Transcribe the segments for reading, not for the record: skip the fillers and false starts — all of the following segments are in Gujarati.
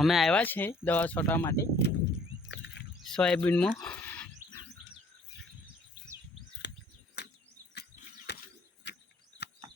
અમે આવ્યા છે દવા છોટવા માટે સોયાબીનમાં।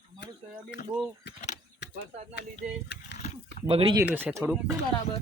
અમારું સોયાબીન બહુ વરસાદના લીધે બગડી ગયેલું છે થોડુંક બરાબર,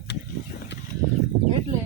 એટલે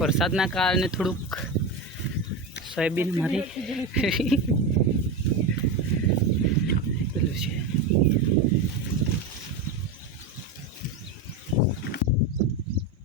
વરસાદના કારણે થોડુંક સોયાબીન મારી પેલું છે।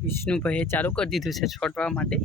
વિષ્ણુભાઈએ ચાલુ કરી દીધું છે છોટવા માટે।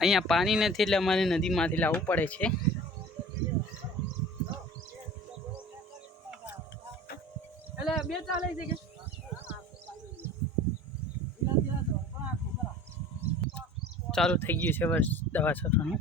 અહીંયા પાણી નથી એટલે અમારે નદીમાંથી લાવવું પડે છે। એટલે બે ચાલે છે કે ચાલુ થઈ ગયું છે દવા છોટવાનું।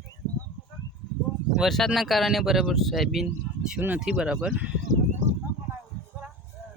વરસાદના કારણે બરાબર સોયાબીન શું નથી બરાબર,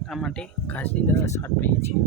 આ માટે ઘાસની દવા છાંટીએ છીએ।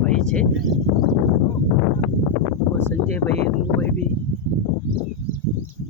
ભાઈ છે સંજયભાઈ, રૂમભાઈ બી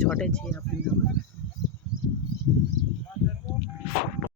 છોટે છે આપણે।